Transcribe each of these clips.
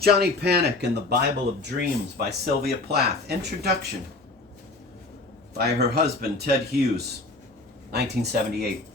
Johnny Panic and the Bible of Dreams by Sylvia Plath. Introduction by her husband, Ted Hughes, 1978.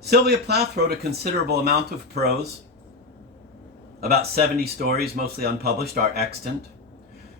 Sylvia Plath wrote a considerable amount of prose. About 70 stories, mostly unpublished, are extant.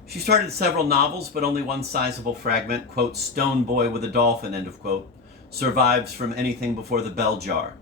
She started several novels, but only one sizable fragment, quote, Stone Boy with a Dolphin, end of quote, survives from anything before the Bell Jar.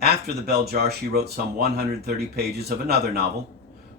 After the Bell Jar, she wrote some 130 pages of another novel,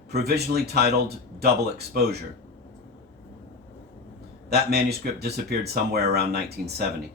provisionally titled Double Exposure. That manuscript disappeared somewhere around 1970.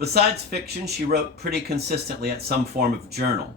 Besides fiction, she wrote pretty consistently at some form of journal,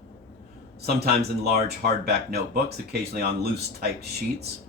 sometimes in large hardback notebooks, occasionally on loose typed sheets,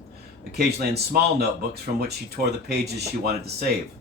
occasionally in small notebooks from which she tore the pages she wanted to save.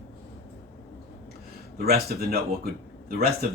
The rest of the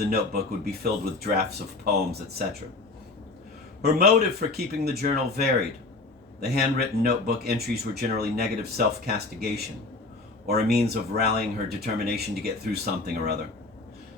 notebook would be filled with drafts of poems, etc. Her motive for keeping the journal varied. The handwritten notebook entries were generally negative self-castigation, or a means of rallying her determination to get through something or other.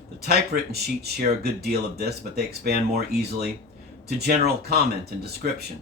The typewritten sheets share a good deal of this, but they expand more easily to general comment and description,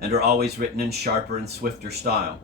and are always written in sharper and swifter style.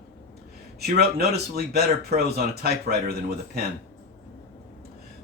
She wrote noticeably better prose on a typewriter than with a pen.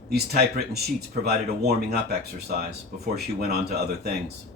These typewritten sheets provided a warming-up exercise before she went on to other things.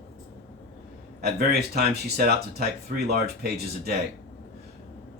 At various times, she set out to type 3 large pages a day,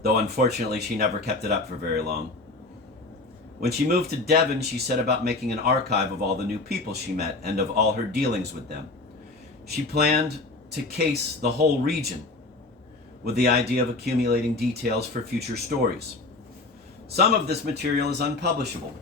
though unfortunately she never kept it up for very long. When she moved to Devon, she set about making an archive of all the new people she met and of all her dealings with them. She planned to case the whole region with the idea of accumulating details for future stories. Some of this material is unpublishable.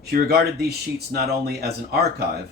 She regarded these sheets not only as an archive,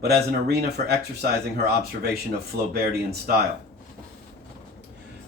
but as an arena for exercising her observation of Flaubertian style.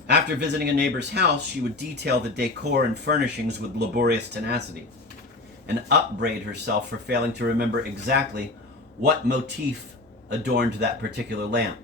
After visiting a neighbor's house, she would detail the decor and furnishings with laborious tenacity, and upbraid herself for failing to remember exactly what motif adorned that particular lamp,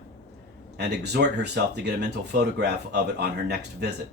and exhort herself to get a mental photograph of it on her next visit.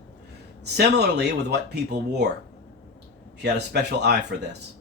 Similarly with what people wore. She had a special eye for this.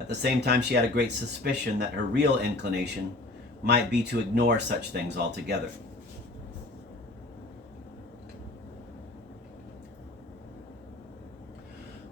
At the same time, she had a great suspicion that her real inclination might be to ignore such things altogether.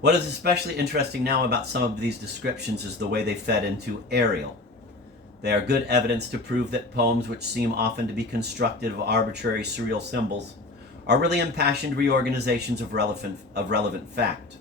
What is especially interesting now about some of these descriptions is the way they fed into Ariel. They are good evidence to prove that poems which seem often to be constructed of arbitrary surreal symbols are really impassioned reorganizations of relevant fact.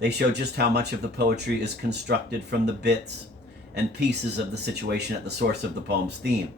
They show just how much of the poetry is constructed from the bits and pieces of the situation at the source of the poem's theme.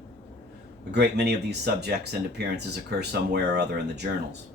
A great many of these subjects and appearances occur somewhere or other in the journals.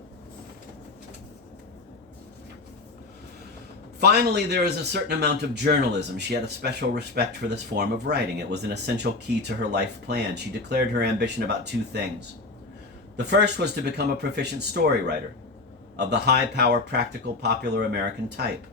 Finally, there is a certain amount of journalism. She had a special respect for this form of writing. It was an essential key to her life plan. She declared her ambition about 2 things. The first was to become a proficient story writer of the high-power, practical, popular American type,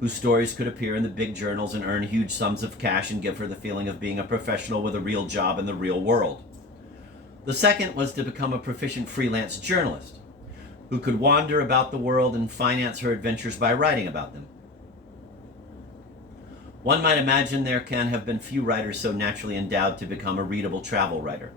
whose stories could appear in the big journals and earn huge sums of cash and give her the feeling of being a professional with a real job in the real world. The second was to become a proficient freelance journalist who could wander about the world and finance her adventures by writing about them. One might imagine there can have been few writers so naturally endowed to become a readable travel writer.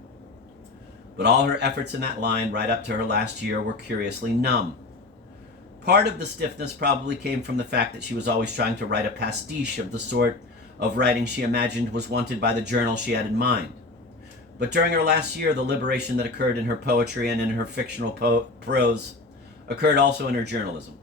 But all her efforts in that line right up to her last year were curiously numb. Part of the stiffness probably came from the fact that she was always trying to write a pastiche of the sort of writing she imagined was wanted by the journal she had in mind. But during her last year, the liberation that occurred in her poetry and in her fictional prose occurred also in her journalism.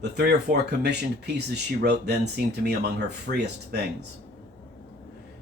The 3 or 4 commissioned pieces she wrote then seemed to me among her freest things.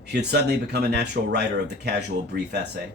She had suddenly become a natural writer of the casual brief essay.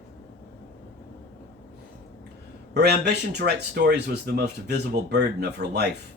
Her ambition to write stories was the most visible burden of her life.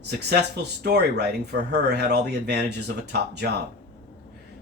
Successful story writing for her had all the advantages of a top job.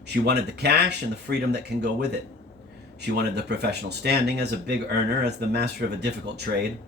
She wanted the cash and the freedom that can go with it. She wanted the professional standing as a big earner, as the master of a difficult trade,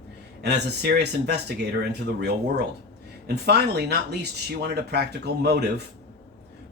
and as a serious investigator into the real world. And finally, not least, she wanted a practical motive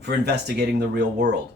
for investigating the real world.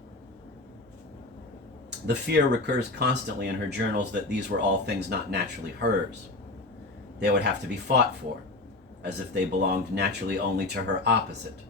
The fear recurs constantly in her journals that these were all things not naturally hers. They would have to be fought for, as if they belonged naturally only to her opposite.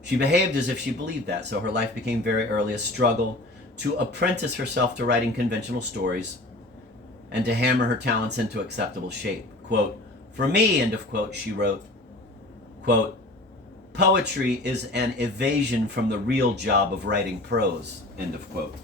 She behaved as if she believed that, so her life became very early a struggle to apprentice herself to writing conventional stories and to hammer her talents into acceptable shape. Quote, "For me," end of quote, she wrote, quote, "poetry is an evasion from the real job of writing prose," end of quote.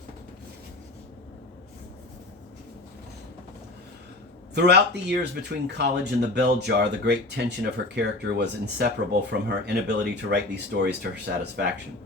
Throughout the years between college and the bell jar, the great tension of her character was inseparable from her inability to write these stories to her satisfaction.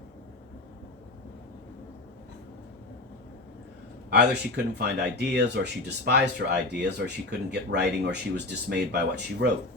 Either she couldn't find ideas, or she despised her ideas, or she couldn't get writing, or she was dismayed by what she wrote.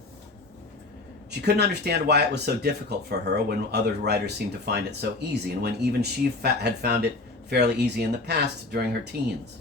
She couldn't understand why it was so difficult for her when other writers seemed to find it so easy, and when even she had found it fairly easy in the past during her teens.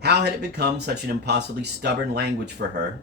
How had it become such an impossibly stubborn language for her,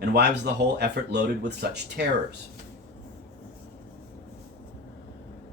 and why was the whole effort loaded with such terrors?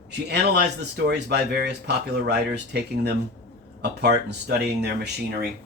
She analyzed the stories by various popular writers, taking them apart and studying their machinery.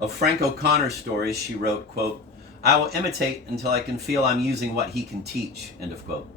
Of Frank O'Connor's stories, she wrote, quote, "I will imitate until I can feel I'm using what he can teach," end of quote.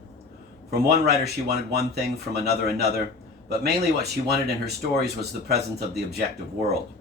From one writer she wanted one thing, from another, but mainly what she wanted in her stories was the presence of the objective world.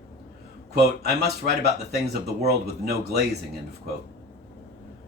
Quote, "I must write about the things of the world with no glazing," end of quote.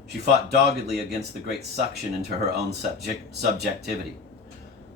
She fought doggedly against the great suction into her own subjectivity.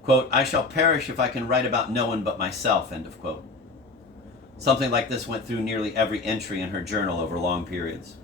Quote, "I shall perish if I can write about no one but myself," end of quote. Something like this went through nearly every entry in her journal over long periods.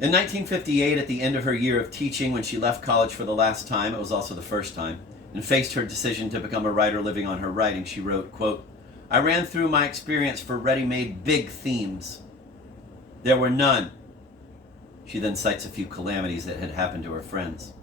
In 1958, at the end of her year of teaching, when she left college for the last time, it was also the first time, and faced her decision to become a writer living on her writing, she wrote, quote, "I ran through my experience for ready-made big themes. There were none." She then cites a few calamities that had happened to her friends.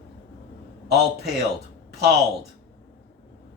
"All paled, palled.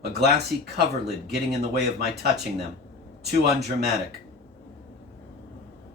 A glassy coverlid getting in the way of my touching them. Too undramatic.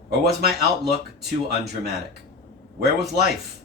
Or was my outlook too undramatic? Where was life?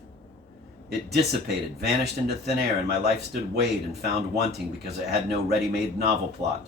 It dissipated, vanished into thin air, and my life stood weighed and found wanting because it had no ready-made novel plot.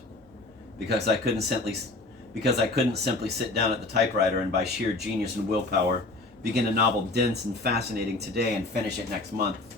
Because I couldn't simply sit down at the typewriter and by sheer genius and willpower begin a novel dense and fascinating today and finish it next month.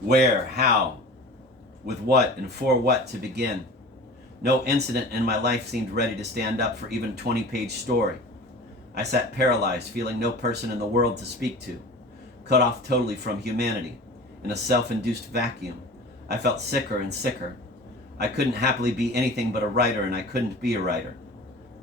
Where, how, with what, and for what to begin? No incident in my life seemed ready to stand up for even a 20-page story. I sat paralyzed, feeling no person in the world to speak to, cut off totally from humanity, in a self-induced vacuum. I felt sicker and sicker. I couldn't happily be anything but a writer, and I couldn't be a writer.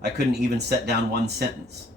I couldn't even set down one sentence.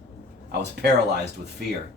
I was paralyzed with fear."